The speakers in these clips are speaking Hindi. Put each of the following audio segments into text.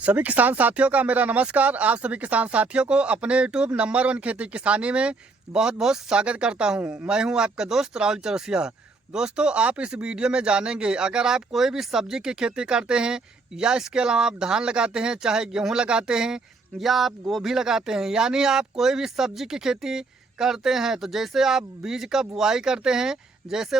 सभी किसान साथियों का मेरा नमस्कार। आप सभी किसान साथियों को अपने यूट्यूब नंबर 1 खेती किसानी में बहुत बहुत स्वागत करता हूं। मैं हूं आपका दोस्त राहुल चौरसिया। दोस्तों, आप इस वीडियो में जानेंगे, अगर आप कोई भी सब्जी की खेती करते हैं या इसके अलावा आप धान लगाते हैं, चाहे गेहूं लगाते हैं या आप गोभी लगाते हैं, यानी आप कोई भी सब्जी की खेती करते हैं, तो जैसे आप बीज का बुआई करते हैं, जैसे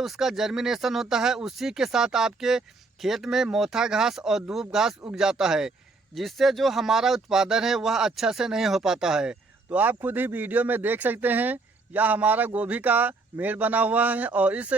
उसका जर्मिनेशन होता है, उसी के साथ आपके खेत में मोथा घास और दूब घास उग जाता है, जिससे जो हमारा उत्पादन है वह अच्छा से नहीं हो पाता है। तो आप खुद ही वीडियो में देख सकते हैं, या हमारा गोभी का मेड़ बना हुआ है, और इस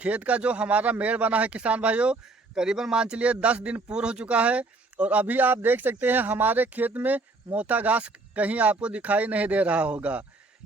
खेत का जो हमारा मेड़ बना है किसान भाइयों, करीबन मान चलिए 10 दिन पूर्ण हो चुका है। और अभी आप देख सकते हैं हमारे खेत में मोथा घास कहीं आपको दिखाई नहीं दे रहा होगा,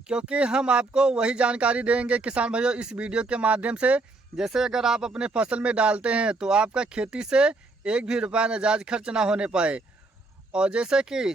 क्योंकि हम आपको वही जानकारी देंगे किसान भाइयों इस वीडियो के माध्यम से। जैसे अगर आप अपने फसल में डालते हैं तो आपका खेती से एक भी रुपया नाजायज खर्च ना होने पाए। और जैसे कि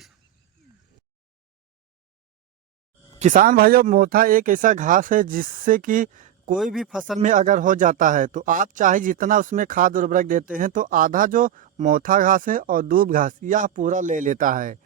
किसान भाइयों, मोथा एक ऐसा घास है जिससे कि कोई भी फसल में अगर हो जाता है तो आप चाहे जितना उसमें खाद उर्वरक देते हैं, तो आधा जो मोथा घास है और दूब घास यह पूरा ले लेता है।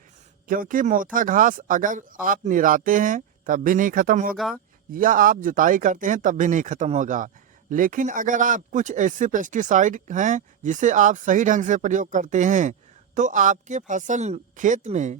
क्योंकि मोथा घास अगर आप निराते हैं तब भी नहीं ख़त्म होगा, या आप जुताई करते हैं तब भी नहीं ख़त्म होगा। लेकिन अगर आप कुछ ऐसे पेस्टिसाइड हैं जिसे आप सही ढंग से प्रयोग करते हैं, तो आपके फसल खेत में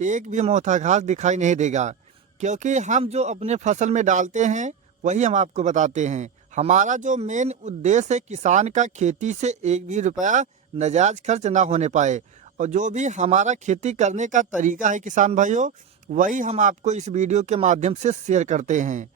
एक भी मोथा घास दिखाई नहीं देगा। क्योंकि हम जो अपने फसल में डालते हैं वही हम आपको बताते हैं। हमारा जो मेन उद्देश्य है किसान का खेती से एक भी रुपया नाजायज खर्च ना होने पाए। और जो भी हमारा खेती करने का तरीका है किसान भाइयों, वही हम आपको इस वीडियो के माध्यम से शेयर करते हैं।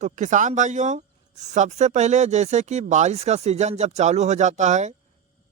तो किसान भाइयों, सबसे पहले जैसे कि बारिश का सीज़न जब चालू हो जाता है,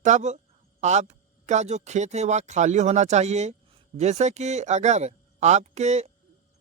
तब आपका जो खेत है वह खाली होना चाहिए। जैसे कि अगर आपके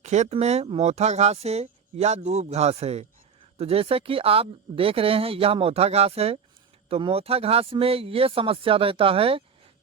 खेत में मोथा घास है या दूब घास है, तो जैसे कि आप देख रहे हैं यह मोथा घास है। तो मोथा घास में ये समस्या रहता है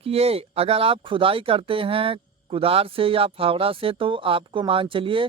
कि ये अगर आप खुदाई करते हैं कुदार से या फावड़ा से, तो आपको मान चलिए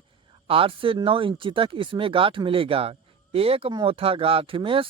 8 से 9 इंची तक इसमें गांठ मिलेगा। एक मोथा गांठ में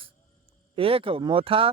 एक मोथा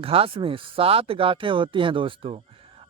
घास में 7 गांठें होती हैं दोस्तों।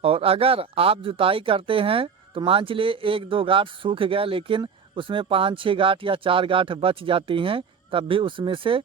और अगर आप जुताई करते हैं तो मान चलिए 1-2 गांठ सूख गया, लेकिन उसमें 5-6 गांठ या 4 गांठ बच जाती हैं, तब भी उसमें से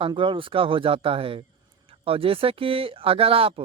अंकुरण उसका हो जाता है। और जैसे कि अगर आप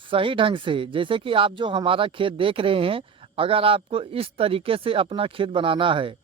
सही ढंग से, जैसे कि आप जो हमारा खेत देख रहे हैं, अगर आपको इस तरीके से अपना खेत बनाना है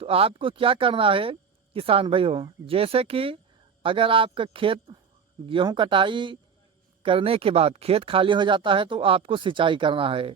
तो आपको क्या करना है किसान भाइयों। जैसे कि अगर आपका खेत गेहूं कटाई करने के बाद खेत खाली हो जाता है, तो आपको सिंचाई करना है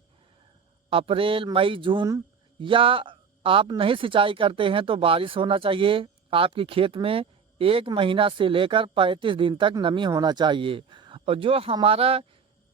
अप्रैल मई जून, या आप नहीं सिंचाई करते हैं तो बारिश होना चाहिए आपके खेत में। 1 महीना से लेकर 35 दिन तक नमी होना चाहिए। और जो हमारा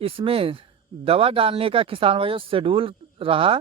इसमें दवा डालने का किसान भाइयों शेड्यूल रहा,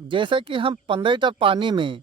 जैसे कि हम 15 लीटर पानी में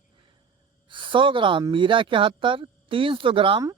100 ग्राम मीरा 71, 300 ग्राम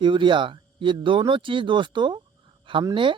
यूरिया, ये दोनों चीज़ दोस्तों हमने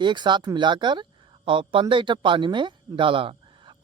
एक साथ मिलाकर और 15 लीटर पानी में डाला।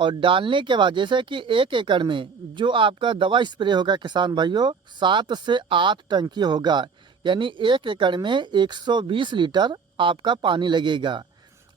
और डालने के बाद जैसे कि 1 एकड़ में जो आपका दवा स्प्रे होगा किसान भाइयों, 7 से 8 टंकी होगा, यानी 1 एकड़ में 120 लीटर आपका पानी लगेगा।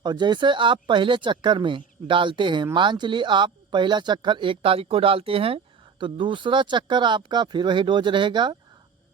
और जैसे आप पहले चक्कर में डालते हैं, मान चलिए आप पहला चक्कर 1 तारीख को डालते हैं, तो दूसरा चक्कर आपका फिर वही डोज रहेगा।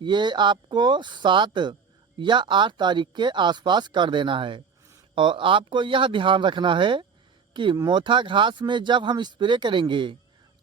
ये आपको 7 या 8 तारीख के आसपास कर देना है। और आपको यह ध्यान रखना है कि मोथा घास में जब हम स्प्रे करेंगे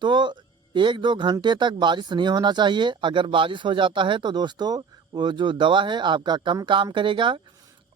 तो 1-2 घंटे तक बारिश नहीं होना चाहिए। अगर बारिश हो जाता है तो दोस्तों वो जो दवा है आपका कम काम करेगा।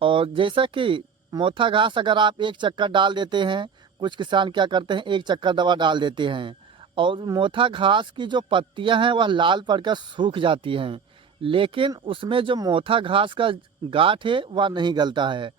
और जैसा कि मोथा घास अगर आप 1 चक्कर डाल देते हैं, कुछ किसान क्या करते हैं 1 चक्कर दवा डाल देते हैं, और मोथा घास की जो पत्तियां हैं वह लाल पड़कर सूख जाती हैं, लेकिन उसमें जो मोथा घास का गांठ है वह नहीं गलता है।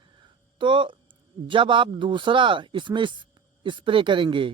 तो जब आप दूसरा इसमें स्प्रे करेंगे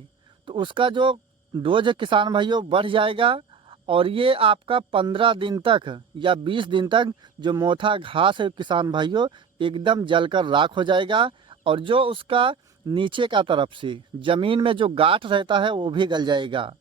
तो उसका जो डोज है किसान भाइयों बढ़ जाएगा। और ये आपका 15 दिन तक या 20 दिन तक जो मोथा घास है किसान भाइयों एकदम जलकर राख हो जाएगा। और जो उसका नीचे का तरफ से ज़मीन में जो गांठ रहता है वो भी गल जाएगा।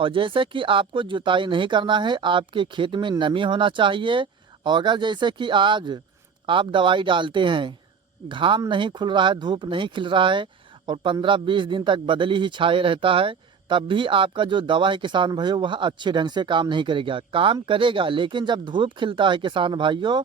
और जैसे कि आपको जुताई नहीं करना है, आपके खेत में नमी होना चाहिए। और अगर जैसे कि आज आप दवाई डालते हैं, घाम नहीं खुल रहा है, धूप नहीं खिल रहा है, और 15-20 दिन तक बदली ही छाए रहता है, तब भी आपका जो दवा है किसान भाइयों वह अच्छे ढंग से काम नहीं करेगा। काम करेगा लेकिन जब धूप खिलता है किसान भाइयों,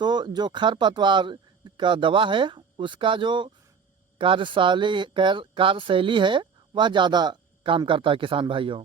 तो जो खरपतवार का दवा है उसका जो कार्यशैली है वह ज़्यादा काम करता है किसान भाइयों।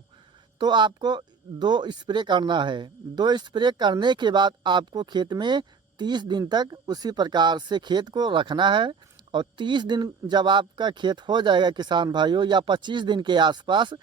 तो आपको 2 स्प्रे करना है। 2 स्प्रे करने के बाद आपको खेत में 30 दिन तक उसी प्रकार से खेत को रखना है। और 30 दिन जब आपका खेत हो जाएगा किसान भाइयों, या 25 दिन के आसपास,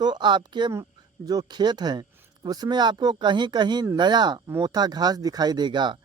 तो आपके जो खेत हैं उसमें आपको कहीं कहीं नया मोथा घास दिखाई देगा।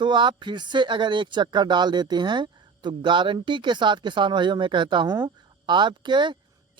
तो आप फिर से अगर एक चक्कर डाल देते हैं तो गारंटी के साथ किसान भाइयों मैं कहता हूँ, आपके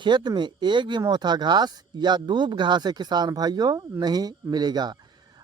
खेत में एक भी मोथा घास या दूब घास है किसान भाइयों नहीं मिलेगा।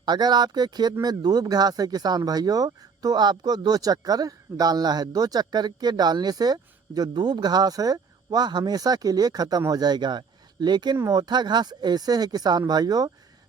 अगर आपके खेत में दूब घास है किसान भाइयों, तो आपको 2 चक्कर डालना है। 2 चक्कर के डालने से जो दूब घास है वह हमेशा के लिए ख़त्म हो जाएगा। लेकिन मोथा घास ऐसे है किसान भाइयों,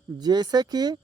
जैसे कि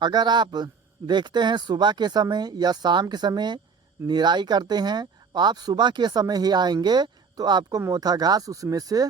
अगर आप देखते हैं सुबह के समय या शाम के समय निराई करते हैं, आप सुबह के समय ही आएंगे तो आपको मोथा घास उसमें से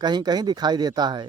कहीं कहीं दिखाई देता है।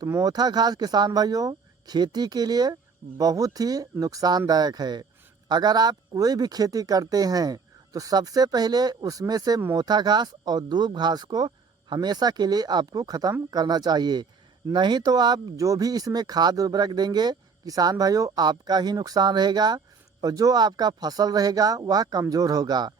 तो मोथा घास किसान भाइयों खेती के लिए बहुत ही नुकसानदायक है। अगर आप कोई भी खेती करते हैं तो सबसे पहले उसमें से मोथा घास और दूब घास को हमेशा के लिए आपको ख़त्म करना चाहिए। नहीं तो आप जो भी इसमें खाद उर्वरक देंगे किसान भाइयों आपका ही नुकसान रहेगा, और जो आपका फसल रहेगा वह कमज़ोर होगा।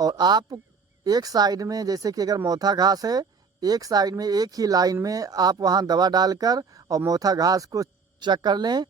और आप एक साइड में, जैसे कि अगर मोथा घास है, एक साइड में एक ही लाइन में आप वहाँ दवा डालकर और मोथा घास को चेक कर लें,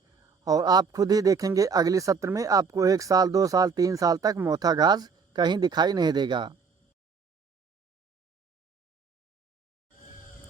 और आप खुद ही देखेंगे अगले सत्र में आपको 1 साल 2 साल 3 साल तक मोथा घास कहीं दिखाई नहीं देगा।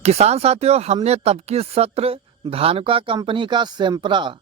किसान साथियों, हमने तब की सत्र धानुका कंपनी का सेम्परा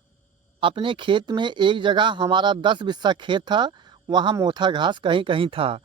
अपने खेत में, एक जगह हमारा 10 बिस्सा खेत था, वहाँ मोथा घास कहीं कहीं था।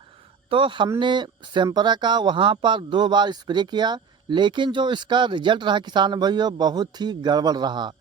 तो हमने सेम्परा का वहाँ पर 2 बार स्प्रे किया, लेकिन जो इसका रिजल्ट रहा किसान भाइयों बहुत ही गड़बड़ रहा।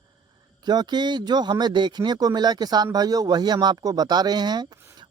क्योंकि जो हमें देखने को मिला किसान भाइयों वही हम आपको बता रहे हैं।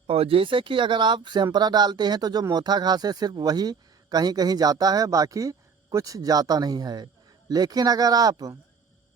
और जैसे कि अगर आप सेम्परा डालते हैं तो जो मोथा घास है सिर्फ वही कहीं कहीं जाता है, बाकी कुछ जाता नहीं है। लेकिन अगर आप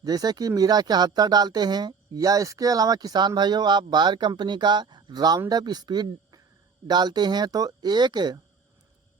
जैसे कि मीरा 71 डालते हैं, या इसके अलावा किसान भाइयों आप बायर कंपनी का राउंडअप स्पीड डालते हैं, तो एक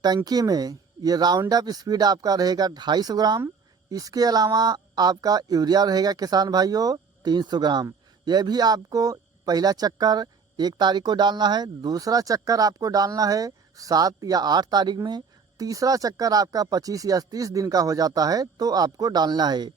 टंकी में ये राउंडअप स्पीड आपका रहेगा 250 ग्राम। इसके अलावा आपका यूरिया रहेगा किसान भाइयों 300 ग्राम। यह भी आपको पहला चक्कर 1 तारीख को डालना है, दूसरा चक्कर आपको डालना है 7 या 8 तारीख में, तीसरा चक्कर आपका 25 या 30 दिन का हो जाता है तो आपको डालना है।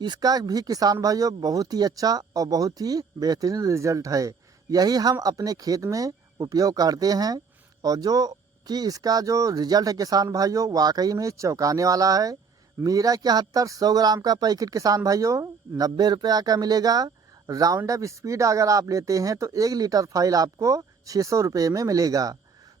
इसका भी किसान भाइयों बहुत ही अच्छा और बहुत ही बेहतरीन रिजल्ट है। यही हम अपने खेत में उपयोग करते हैं, और जो कि इसका जो रिजल्ट है किसान भाइयों वाकई में चौंकाने वाला है। मीरा 71 100 ग्राम का पैकेट किसान भाइयों 90 रुपये का मिलेगा। राउंडअप स्पीड अगर आप लेते हैं तो 1 लीटर फाइल आपको 600 रुपये में मिलेगा।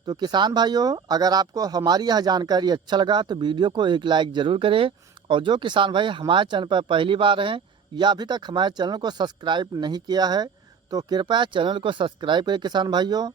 तो किसान भाइयों अगर आपको हमारी यह जानकारी अच्छा लगा तो वीडियो को एक लाइक ज़रूर करें, और जो किसान भाई हमारे चैनल पर पहली बार हैं या अभी तक हमारे चैनल को सब्सक्राइब नहीं किया है तो कृपया चैनल को सब्सक्राइब करें किसान भाइयों,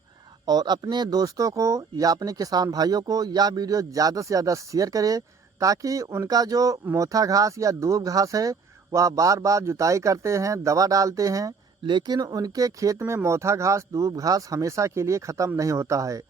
और अपने दोस्तों को या अपने किसान भाइयों को यह वीडियो ज़्यादा से ज़्यादा शेयर करें, ताकि उनका जो मोथा घास या दूब घास है वह बार बार जुताई करते हैं, दवा डालते हैं, लेकिन उनके खेत में मोथा घास दूब घास हमेशा के लिए ख़त्म नहीं होता है।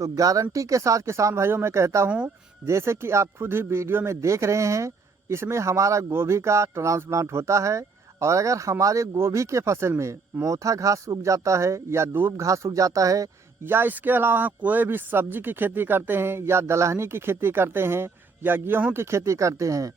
तो गारंटी के साथ किसान भाइयों मैं कहता हूँ, जैसे कि आप खुद ही वीडियो में देख रहे हैं, इसमें हमारा गोभी का ट्रांसप्लांट होता है, और अगर हमारे गोभी के फसल में मोथा घास उग जाता है या दूब घास उग जाता है, या इसके अलावा कोई भी सब्जी की खेती करते हैं या दलहनी की खेती करते हैं या गेहूं की खेती करते हैं,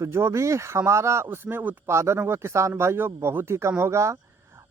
तो जो भी हमारा उसमें उत्पादन होगा किसान भाइयों बहुत ही कम होगा।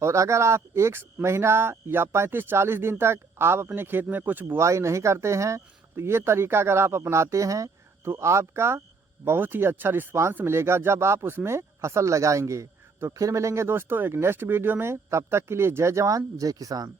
और अगर आप 1 महीना या 35-40 दिन तक आप अपने खेत में कुछ बुआई नहीं करते हैं, तो ये तरीका अगर आप अपनाते हैं तो आपका बहुत ही अच्छा रिस्पांस मिलेगा जब आप उसमें फसल लगाएंगे। तो फिर मिलेंगे दोस्तों एक नेक्स्ट वीडियो में, तब तक के लिए जय जवान जय किसान।